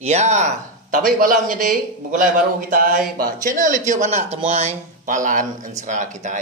Ya, tapi malam jadi bukulai baru kita ba channel YouTube anak temuai palan ensra kita.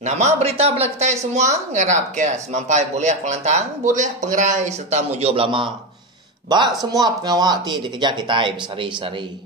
Nama berita belak kita semua ngarap ke semampai boleh pelantang, boleh pengerai serta mujo lama. Ba semua pengawak ti dikejar kita besari-sari.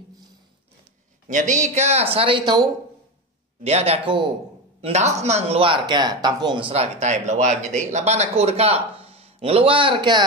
Jadi ke sari tu dia ada aku ndak mang luar ke tampung ensra kita belawang jadi laban aku dekat ngeluar ke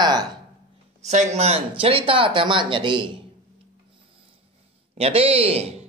segmen cerita tamat jadi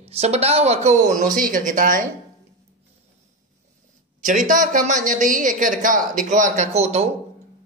sebedaw aku nusi ke kita cerita kamat jadi ke dekat dikeluar ke aku tu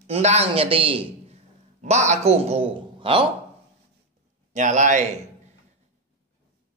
ndang jadi ba aku mpu nyalai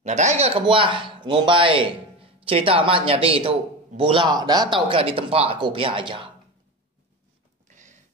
nadai ke kebuah ngumbai cerita amat jadi tu bola dah tahu ke di tempat aku pihak aja.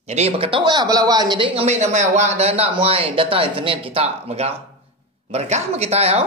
Jadi berketahu ya belawan jadi ngambil nama awak dan nak muai data internet kita megah. Berkah ma kita ya.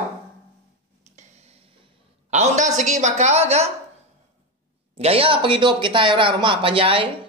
Anda segi bakal ga gaya penghidup kita orang rumah panjai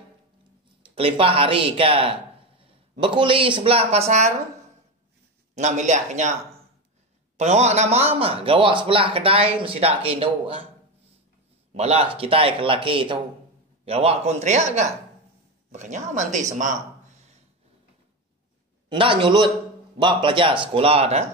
kelimpah hari ke berkuli sebelah pasar nak milih kenya pengawak nama mah gawak sebelah kedai mesti dak kindo balas kita ke laki tu gawak kontriak ga makanya manti sama ndak nyulut bab pelajar sekolah dah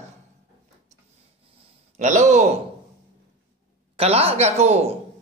lalu kalau aku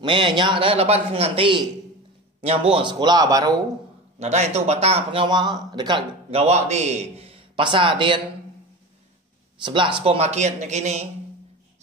menya dah laban nganti nyambung sekolah baru nada itu batang pengawal dekat gawak di pasar Dian sebelah supermarket nak kini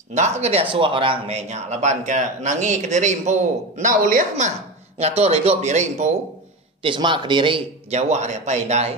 ndak ke dia suah orang menya laban ke nangi ke diri empu ndak uliah mah ngatur hidup diri empu di semak Kediri Jawa hari apa indai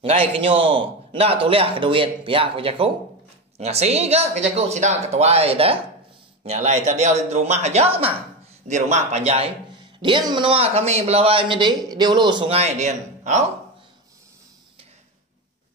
ngai kenyo ndak tuliah ke duit pihak kerjaku ngasih ga kerjaku sidang ketuai dah nyalai tadi di rumah aja mah di rumah panjai dian menua kami belawai jadi di hulu sungai dian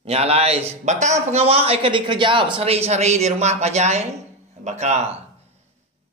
nyalai batang pengawal ai ke dikerja besari-sari di rumah panjai bakal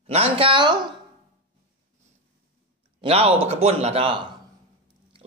nangkal ngau berkebun lah dah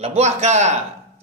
lebuah ka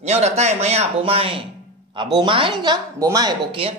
nyau datai maya abu mai ga bumai bukit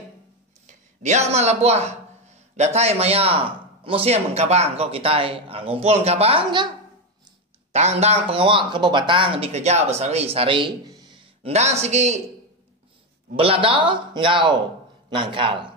dia mah lebuah datai maya musim mengkabang kau kita ngumpul kabang ga tandang pengawak ke batang dikerja besari-sari ndang sigi belada ngau nangkal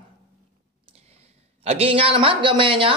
agi ngan mat ga menya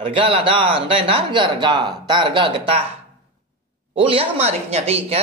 harga lada ndai harga targa getah uliah mah nyati ke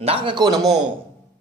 ndak aku nemu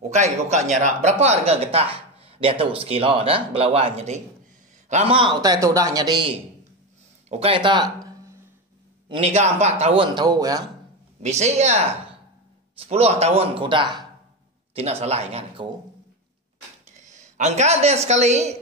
ukai ke nyara berapa harga getah dia tu sekilo dah belawan jadi lama utai tu dah jadi ukai tak niga 4 tahun tu ya bisa ya 10 tahun ku dah tidak salah ingat aku angka dia sekali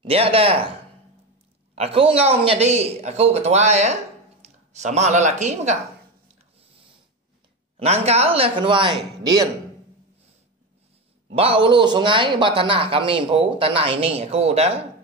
dia ada aku ngau menjadi aku ketua ya sama lelaki muka nangkal lah kenuai dian ba ulu sungai ba tanah kami empu tanah ini aku dah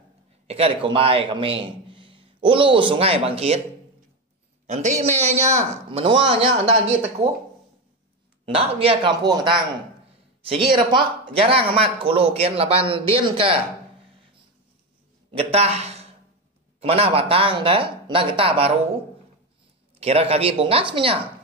eka dikombai kami ulu sungai bangkit nanti menya menuanya anda lagi tekuk ndak dia kampung tang sigi repak jarang amat kulo kian laban dian ke getah kemana batang dah ndak getah baru kira kaki pungas punya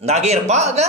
ndak repak ke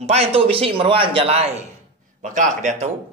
empai itu bisi meruan jalai bakal ke dia tu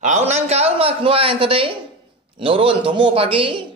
nangkal mak nuai tadi nurun tumu pagi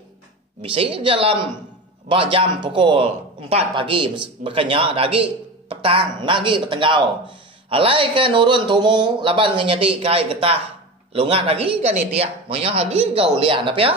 bisi jalan ba jam pukul 4 pagi berkenya lagi petang lagi petenggau alai ke nurun tumu laban nganyadi kai getah lungat lagi kan tiak monya lagi gau lian tapi ya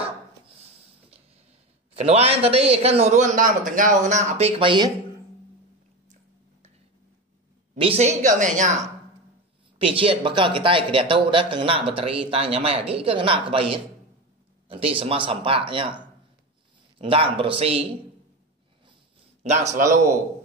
kenuan tadi kan nurun dah petenggau kena api kebayin bisi ga menya picit bakal kita ke dia tahu dah kena bateri tanya mai lagi kena kebayin nanti semua sampahnya ndang bersih ndang selalu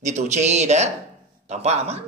dituci dah tanpa aman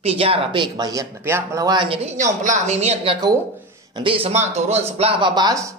pijar api kebayin tapi ya melawan jadi nyom pula mimiat gaku nanti semua turun sebelah babas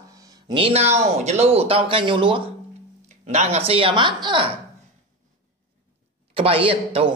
nginau jelu tau kan nyuluh ndak ngasih aman kebayit tu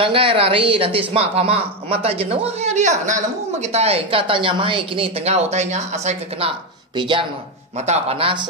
Tanggai rari nanti semak pama mata jenuh ya dia. Nak nemu kita kata nyamai kini tenggau tanya asai kekena pijan mata panas.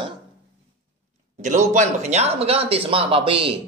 Jelupan berkenyak meganti semak babi.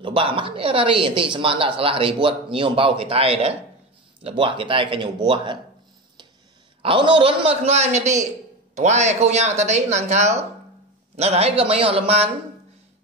Lebah mana ya rari nanti semak nak salah ribut nyium bau kita dah. Lebuah kita kan nyubuah. Au nurun mak nuai jadi tuai kau nya tadi nangkal. Nah rai ga mayo leman.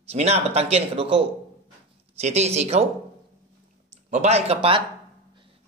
Semina bertangkin keduku. Siti sikau. Babai kepat,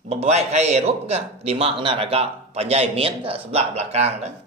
babai kai erup ga di makna raga panjai mien ga sebelah belakang dah.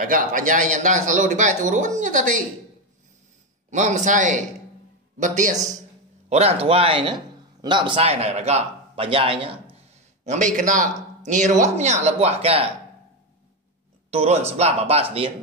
Raga panjai nyanda selalu dibai turunnya tadi. Memsai betis orang tuai na, ndak besai na raga panjainya. Ngambil kena ngiruahnya lebuah ke turun sebelah babas dia.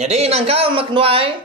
Jadi nangkal maknuai.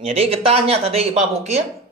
Jadi getahnya tadi iba bukit.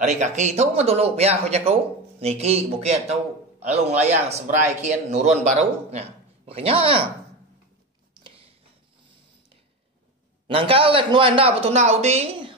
Hari kaki tu mah dulu pihak ko jago. Niki bukit tu alung layang seberai kian nurun baru. Nah, makanya nangkal lek nuai nda betuna udi.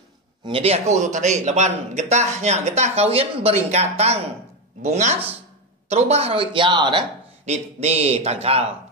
Jadi aku tu tadi leban getahnya, getah kawin beringkat tang bungas terubah roik ya dah di tangkal.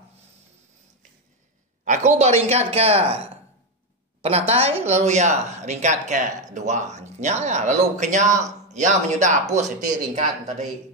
Aku beringkat ke penatai lalu ya ringkat ke dua ya lalu kenya ya menyudah hapus itu ringkat tadi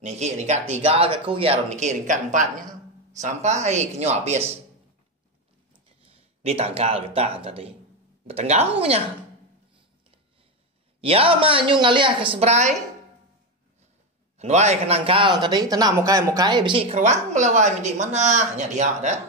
niki ringkat 3 ke ku ya niki ringkat 4-nya sampai kenya habis ditangkal kita tadi bertenggaunya ya manyu ngaliah ke seberai nuai ke nangkal tadi tenang mukai bisi keruang melawai di mana nya dia dah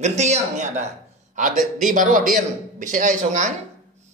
gentiang nya dah ada di baru dian bisa ai sungai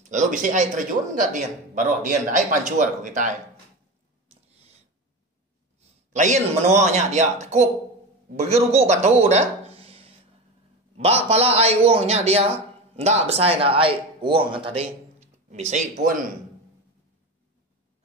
lalu bisa ai terjun enggak dian baru dian ai pancur ku kita lain menuanya dia tekuk bergerugu batu dah ba pala ai uangnya dia ndak besar dah ai uang tadi bisa pun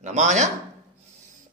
namanya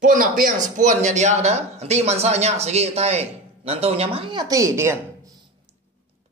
pun apiang sepunnya dia dah nanti mansanya segi tai nantunya maya ti dian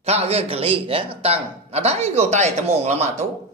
kak ge geli ya tang ada ego tai temung lama tu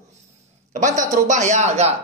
lepas tak terubah ya agak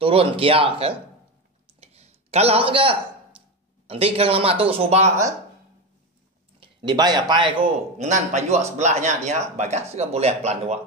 turun kia ke kalau agak nanti kang lama tu soba dibayar pai ko ngenan panjua sebelahnya dia bagas gak boleh pelan dua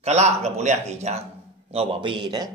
kalau gak boleh hijang ngau babi deh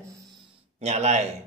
nyalai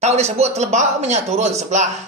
tahu disebut telebak menyak turun sebelah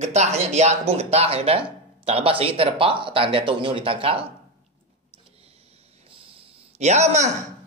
getahnya dia kebun getahnya dah tak lepas sih terpak tanda tu nyu ditangkal ya mah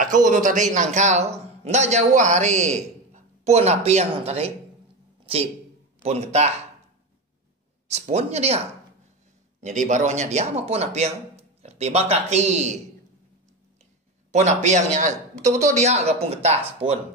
aku tu tadi nangkal ndak jauh hari pun api yang tadi si pun getah sepunnya dia jadi baruhnya dia maupun api yang tiba kaki pun api yangnya betul-betul dia agak pun getah sepun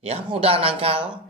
ya mudah nangkal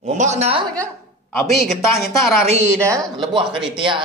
ngombak nar kan abi getahnya tak rari dah lebuah ke ditia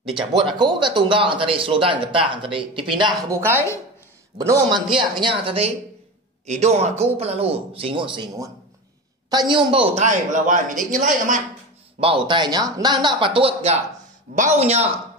dicabut aku ke tunggal tadi seludan getah tadi dipindah ke bukai benar mantiaknya tadi hidung aku pelalu singut tak nyium bau tai pelawai midik nyelai amat bau tainya ndak patut gak baunya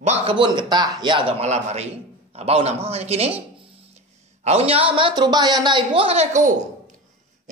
bak kebun getah ya agak malam hari bau namanya kini aunya mah terubah yang naik buah aku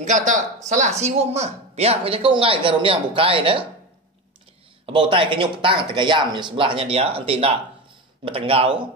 enggak tak salah siwum mah pihak punya kau ngai garunia bukai dah. Bau tai kenyuk petang tegayam sebelahnya dia nanti ndak bertenggau.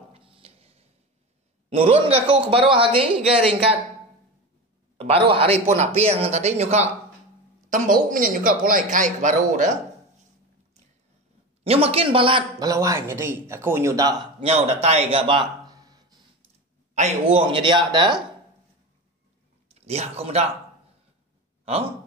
Nurun gak kau ke baru lagi gaya ringkat. Baru hari pun api yang tadi nyuka tembau punya nyuka pulai kai ke baru dah. Nyu makin balat balawai jadi aku nyuda nyau dah tai gak ba. Ai uangnya dia dah. Dia aku medak. Hah?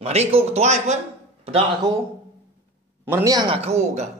Mari ku ketuai pun pedak aku merniang aku gak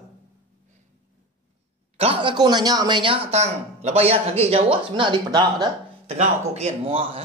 kak aku nanya mainnya tang lebay ya kaki jauh sebenarnya di pedak dah tengah aku kian muah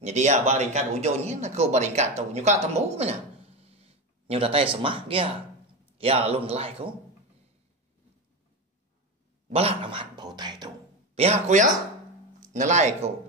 jadi ya baringkat ujungnya aku baringkat tu nyuka temu mana nyudah tay semah dia ya lalu nelai ku balak amat bau tay tu pihak aku ya nelai ku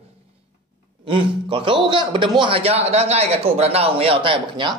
có cấu cái bên mua hà ja đã ngay cái cổ bên nào người tay bực nhá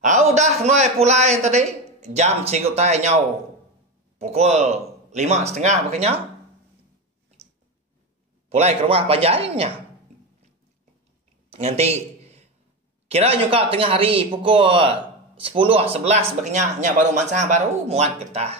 áo đã nói pulai tadi jam singgung tay nhau pukul 5.30 makanya. Pulai ke rumah panjainya. Nanti kira nyuka tengah hari pukul 10-11 makanya nya baru mansah baru muat getah.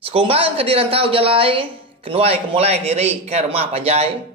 Sekumbang ke dirantau jalai, kenuai kemulai diri ke rumah panjai.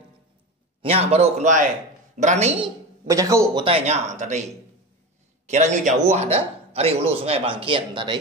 Nya baru kenuai berani berjaku utainya tadi. Kira nyu jauh ada, ari ulu sungai Bangkit tadi.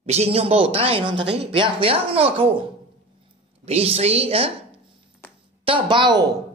Bisi nyum bau tai non tadi, piak-piak no kau. Bisi ta bau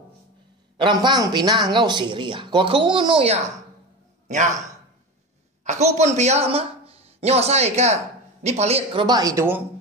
rampang pinang ngau Syria. Ko aku no ya. Nya. Aku pun piak mah nyo sai ka dipalit keroba hidung.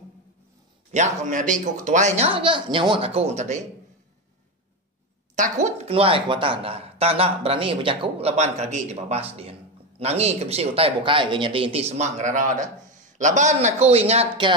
Ya komedi ko ketuanya ga nyawat aku tadi. Takut kenuai kuatan dah. Tanda berani berjaku laban kaki di babas dia. Nangi ke bisi utai bukai ge nyadi inti semak ngerara dah. Laban aku ingat ke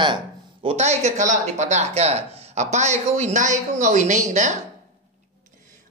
utai ke kalak di padah ke apa aku inai aku ngau ini dah.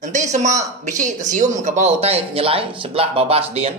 Nanti semua bisi tersium ke bawah utai nyelai sebelah babas dia.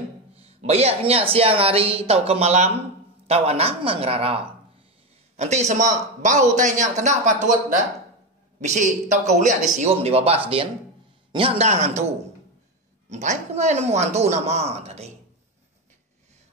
Bayaknya siang hari tau ke malam tau anang mangrara. Nanti semua bau utainya tanda patut dah. Bisi tau kau lihat di sium di babas dia. Nyandang hantu. Empai kenai nemu hantu nama tadi.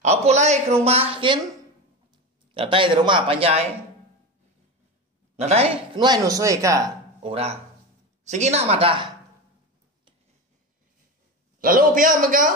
Apulai ke rumah kin. Datai di rumah panjai. Datai kenai nusui ka orang. Segina mata. Lalu pihak mega.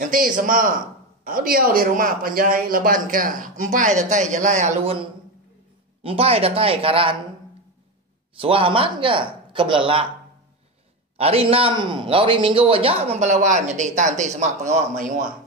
Nanti sama audio di rumah panjai leban ka. Empai datai jalai alun. Empai datai karan. Suaman ga kebelala. Hari 6, hari Minggu aja membelawan jadi tanti semak pengawak mayua.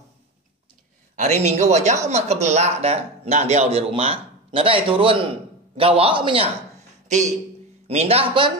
Hari Minggu aja mah kebelak dah. Nah dia di rumah. Nah dah turun gawak punya. Ti mindah pun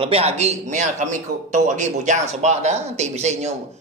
lebih lagi mea kami tu lagi bujang sebab dah ti bisa nyu.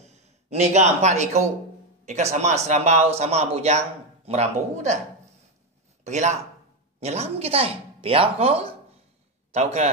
Niga 4 ikut. Ika sama serambau sama bujang merambu dah. Pergilah nyelam kita. Piap kau. Tahu ke?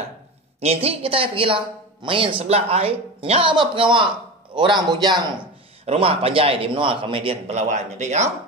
Nginti kita pergilah. Main sebelah air, nyama pengawak orang bujang rumah panjai di menua komedian berlawan. Jadi ya,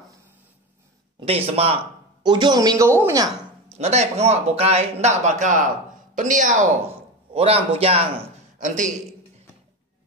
nanti semua ujung minggu punya, nadai pengawak bukai, ndak bakal pendiau orang bujang nanti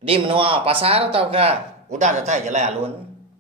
di menua pasar tau ke, udah datai jalan alun,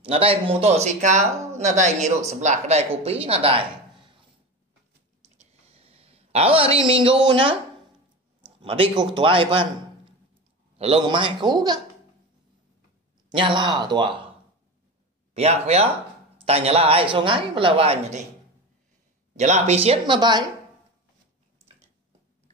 nadai motor sikal, nadai ngiruk sebelah kedai kopi, nadai. Awal hari minggu nya, mari kuk tuai pan. Lalu ngemai ku ga? Nyala tua. Pihak tak nyala air sungai melawan jadi. Jala pisiat mabai.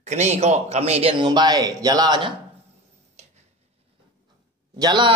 Kini kok kami dia ngumbai jalanya. Jala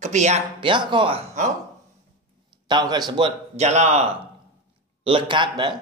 kepiat pihak kok. Tahu kan sebut jala lekat dah.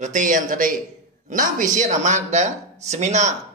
Reti yang tadi. Nah pisiat amat dah. Semina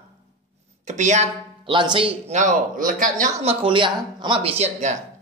kepiat. Lansi ngau lekatnya sama kuliah sama bisiat ga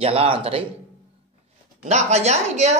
jalan tadi ndak panjai dia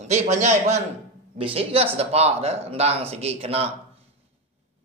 nanti panjai pan bisi ga sedepak dah ndang segi kena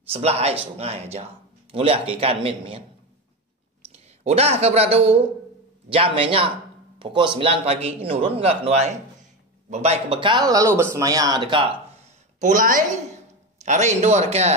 sebelah air sungai aja nguliah ke ikan min udah ke beradu jamnya pukul 9 pagi nurun ga kenuai bebai ke bekal lalu bersemaya dekat pulai hari indoor ke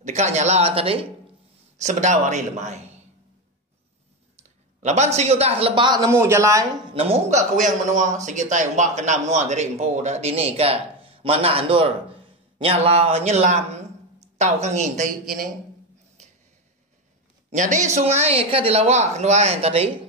dekat nyala tadi sebedau hari lemai. Laban segi udah lebak nemu jalai, nemu gak kau yang menua segi tai umbak kena menua dari empu dah dini ke mana andur nyala nyelam tahu kan ngintai ini. Jadi sungai ke dilawak kedua yang tadi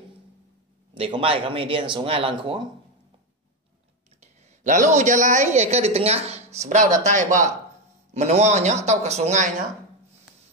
di kembali kami dia sungai Langkuang. Lalu jalai ke di tengah seberau datai ba menuanya tahu ke sungainya.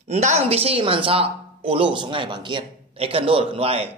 Ndang bisi mansa ulu sungai Bangkit. Kendor kenuai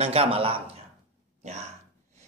nangka malamnya. Ya.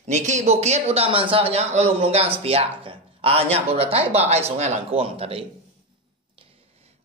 Niki bukit udah mansanya lalu melunggang sepiak. Anya berdatai ba ai sungai Langkuang tadi.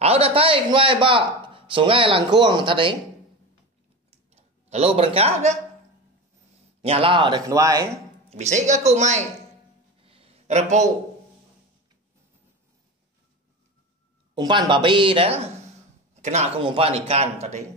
Udah tai kenuai ba sungai Langkuang tadi. Lalu berengkah ga? Nyala ada kenuai. Bisa ga ku mai repo umpan babi dah. Kena aku ngumpan ikan tadi.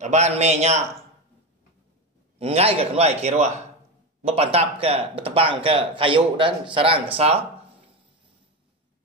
Laban menya ngai ke kenuai kirwah. berpantap ke bertebang ke kayu dan sarang kesal.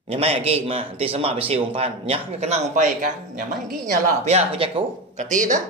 Nyamai lagi mah nanti semua besi umpan. Nyak kena umpai kan. Nyamai lagi nyala pihak aku jago. Kati dah.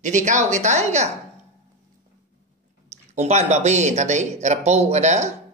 Ditikau kita ya. Umpan babi tadi repu ada.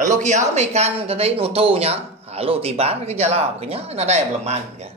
Lalu kia ikan tadi nutunya. Lalu tiba ke jala kenya nada yang beleman kan.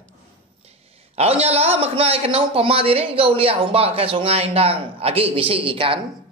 Au nyala maknai kena pama diri gau liah umbak ke sungai ndang agi bisi ikan.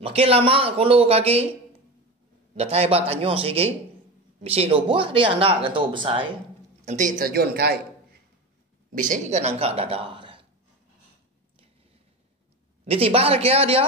Makin lama kulu kaki datai bat tanyo sige bisi lo buah dia anda dan tu besar nanti terjun kai bisi kan angka dada ditibar kia dia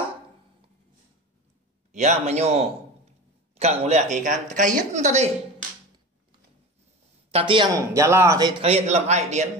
ya menyo kang oleh ikan terkait tadi tadi yang jala terkait dalam air dian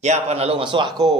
ya pan lalu ngasuh aku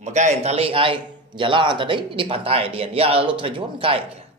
megai tali air jala tadi di pantai dian ya lalu terjun kai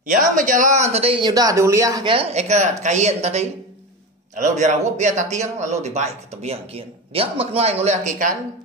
ya menjalan tadi nyudah diuliah ke eka kain tadi lalu dirawup ya tatiang lalu dibaik ke tebiang kian dia maknuai nguliah ikan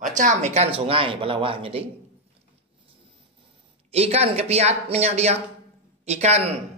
macam ikan sungai balawah jadi ikan kepiat minyak dia ikan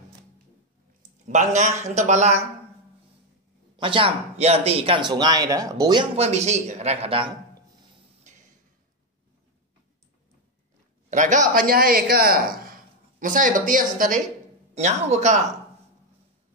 bangah ente balang macam ya nanti ikan sungai dah buyang pun bisi kadang-kadang raga panjai ke Masai betias tadi nyau ka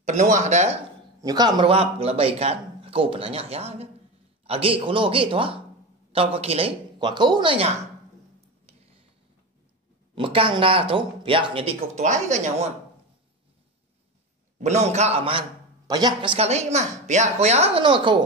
penuah dah nyuka meruap gelabaikan aku penanya ya agi kulo agi tu tau ka kilai ku aku nanya mekang dah tu pihak jadi kok tuai ka nyawon benong ka aman pajak ka sekali mah pihak ko ya no aku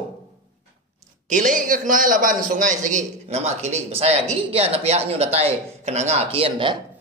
kilai ka kenai laban sungai segi nama kilai besar agi dia na pihaknya datai kenanga kian dah.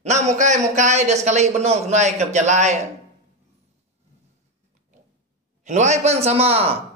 Nah mukai dia sekali benong kenai ke jalai. Kenai pun sama.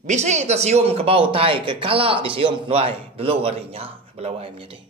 Bisi tersium ke bau tai ke kala disium kenai dulu warinya belawai menjadi.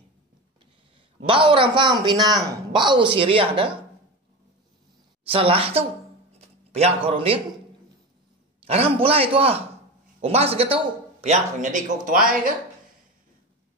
Bau rampang pinang, bau siriah dah. Salah tu. Pihak korundin. Aram pula itu Umbas ke tu. Pihak menjadi kok tuai ke.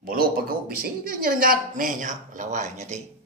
Bulu peguk bisi ke nyerengat menya belawai menjadi.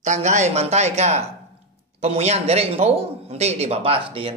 Tanggai mantai ka pemuyan dari empu nanti dibabas dia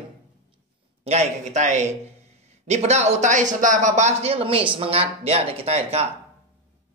ngai ke kita di peda utai setelah babas dia lemis semangat dia ada kita ka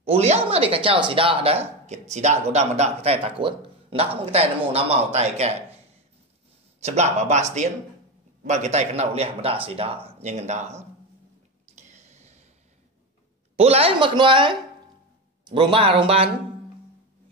uliah mah dikacau sida ada sida goda medak kita takut ndak kita nemu nama utai ke sebelah babas dia bagi kita kena uliah medak sida yang ngenda pulai maknuai rumah-rumah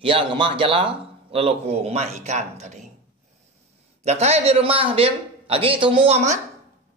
yang ngemak jala lalu ku rumah ikan tadi. Datai di rumah dia, agi tu mu amat.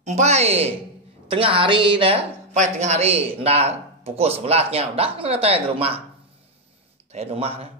Empai tengah hari dah, empai tengah hari dah pukul 11-nya dah kena datai di rumah. Datai di rumah dah.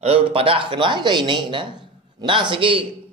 Lalu padah kenai ke ini dah. Dah segi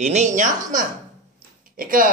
ininya mah. Eka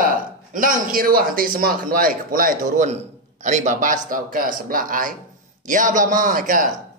ndang kiruah nanti semua kenai kepulai turun hari babas tau ke sebelah ai. Ya belama eka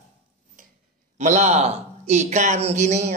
Mela ikan gini,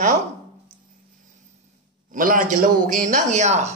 mela jelu gini nang ya.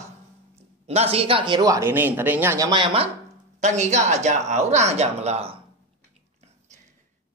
Ndak sih kak kiruah ini tadinya nyamai aman. Tangi kak aja orang aja mela.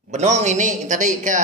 Benong ini tadi ke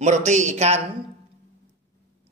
meruti ikan.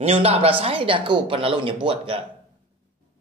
Nyunda berasa dah aku penalu nyebut ke.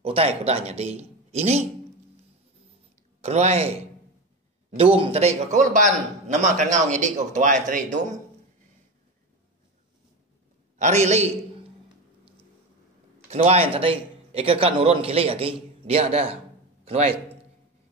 Utai kuda nyadi. Ini kenai dum tadi ke kulban nama kan ngau nyadi ke tuai tadi dum. Hari li kenuai tadi eka kan nurun kili lagi dia ada kenuai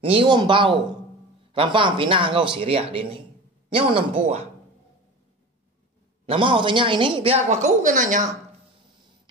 nyium bau rampang pinang kau siriah dini nyaw nempuah nama otonya ini biar aku kenanya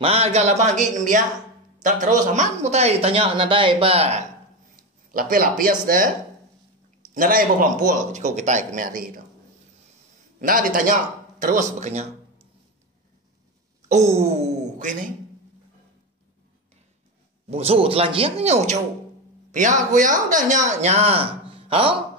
maga pagi dia tak terus aman mutai tanya nadai ba lapis deh nadai ba pampul cukup kita kemari itu nah ditanya terus begenya. Oh, kini busu telanjang nyau cau. Pihak aku ya udah nya. Hao.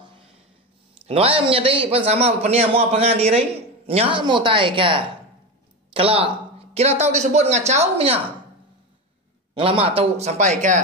Noi menjadi pun sama penia mau pengandiri nya mau tai ka. Kalau kira tahu disebut ngacau nya. Ngelama tahu sampai ke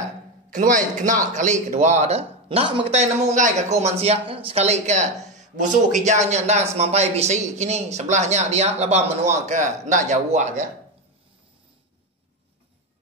kenai kena kali kedua dah. Nak kita nemu ngai ke ko manusia sekali ke busu kijangnya ndang semampai bisi kini sebelahnya dia labang menua ke ndak jauh ke.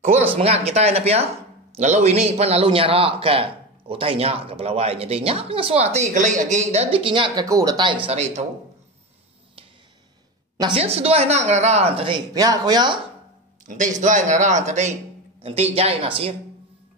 Kur semangat kita na pia. Lalu ini pun lalu nyara ke utai nya ke belawai jadi nya ngasuati kali lagi dan dikinya ke ku datai sari tu. Nasihat seduai nak ngararan tadi. Pia ko ya. Nanti seduai ngararan tadi. Nanti jai nasihat.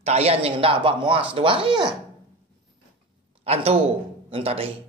Tayan yang ndak bak muas seduai ya. Antu tadi.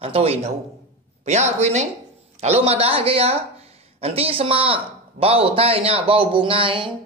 Antu indau. Pia ko ini. Lalu madah ke ya. Nanti sama bau tainya bau bungai.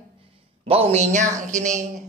Bau minyak kini.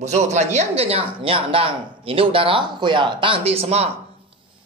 Buso telajian ke nya ndang induk darah ko ya. Tanti sama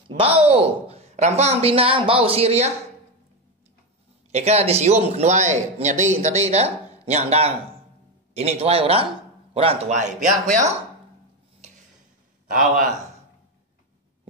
bau rampang pinang bau Syria. Eka disium kenuai nyadi tadi dah nya ndang ini tuai orang tuai pia ko ya. Tawa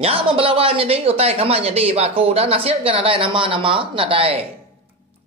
nya membelawai nyadi utai kama nyadi ba ko dah nasihat kan ada nama nadai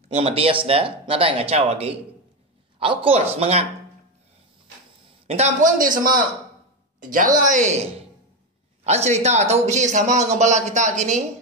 ngemedias dah nadai ngacau lagi. Of course semangat. Minta ampun dia sama jalai. Cerita tahu bisi sama ngembala kita kini.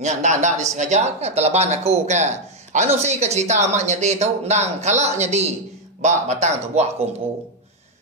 Nya ndak disengaja ke telaban aku ke. Anu si ke cerita mak nyadi tahu ndang kala nyadi ba batang tu buah kumpu.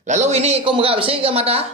Lalu ini kau megak bisi ke mata.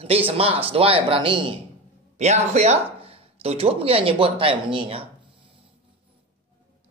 Nanti sama seduai berani. Pia aku ya. Tujuan dia nyebut tai menyinya.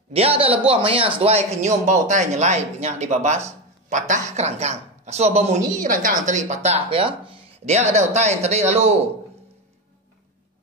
Dia ada buah maya seduai kenyum bau tai nyelai punya di babas patah kerangkang. So bunyi rangkang tadi patah ya. Dia ada utai tadi lalu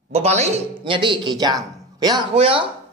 berbalik nyadi kijang. Ya aku ya.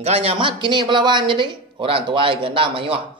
Enggak nyamat kini belawan jadi orang tuai ganda mayuah.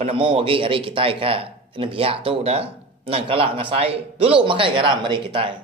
Penemu lagi hari kita ke nebiak tu dah. Nang kalak ngasai dulu makai garam hari kita.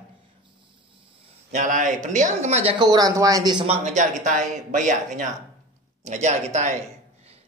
Nyalai pendiam kemaja ke orang tuai di semak ngejar kita bayak kenya. Ngajar kita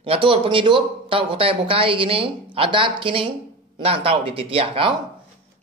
ngatur penghidup tahu kita bukai gini adat kini nang tahu di titiah kau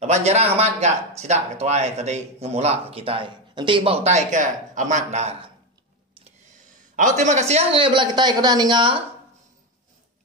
lepas jarang amat gak sidak ketuai tadi ngemula kita nanti bau tai ke amat dah. Terima kasih ya belah kita kena ninga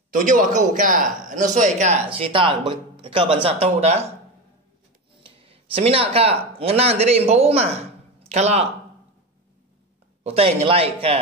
tuju aku ke nusui ke cerita ke bangsa tu dah seminak ke ngenang diri impu mah kalau utai nyelai ke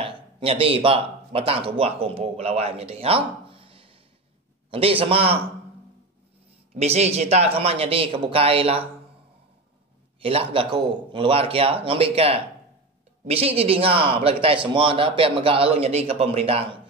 nyadi ba batang tu buah kumpu belawai nyadi ha. Nanti sama bisi cerita kama nyadi kebukai lah. Hilak gaku ngeluar kia ngambil ke bisi didinga belah kita semua dah pihak megak lalu nyadi ke pemerintah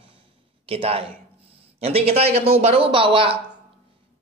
kita. Nanti kita ketemu baru bawa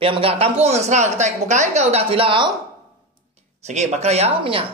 pihak megak tampung serah kita kebukai ke udah tuilau. Segi bakal ya punya.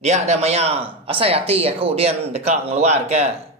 Dia ada maya asai hati aku dia dekat ngeluar ke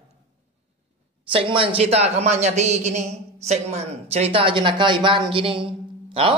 segmen cerita kama nyadi gini, segmen cerita jenaka iban gini. Tahu?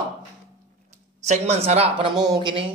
Segmen sarak penemu gini.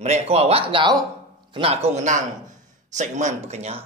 Mereka awak kau kena aku ngenang segmen pekenya.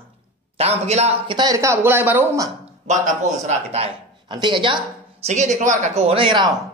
Tang pergilah kita dekat bergulai baru mah. Bat tampung serah kita. Nanti aja sikit dikeluar kaku ni rau.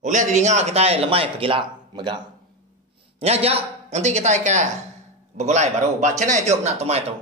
Ulihat didengar kita lemai pergilah megak. Nyaja nanti kita ke bergulai baru. Bat cenai tiup nak tumai tu.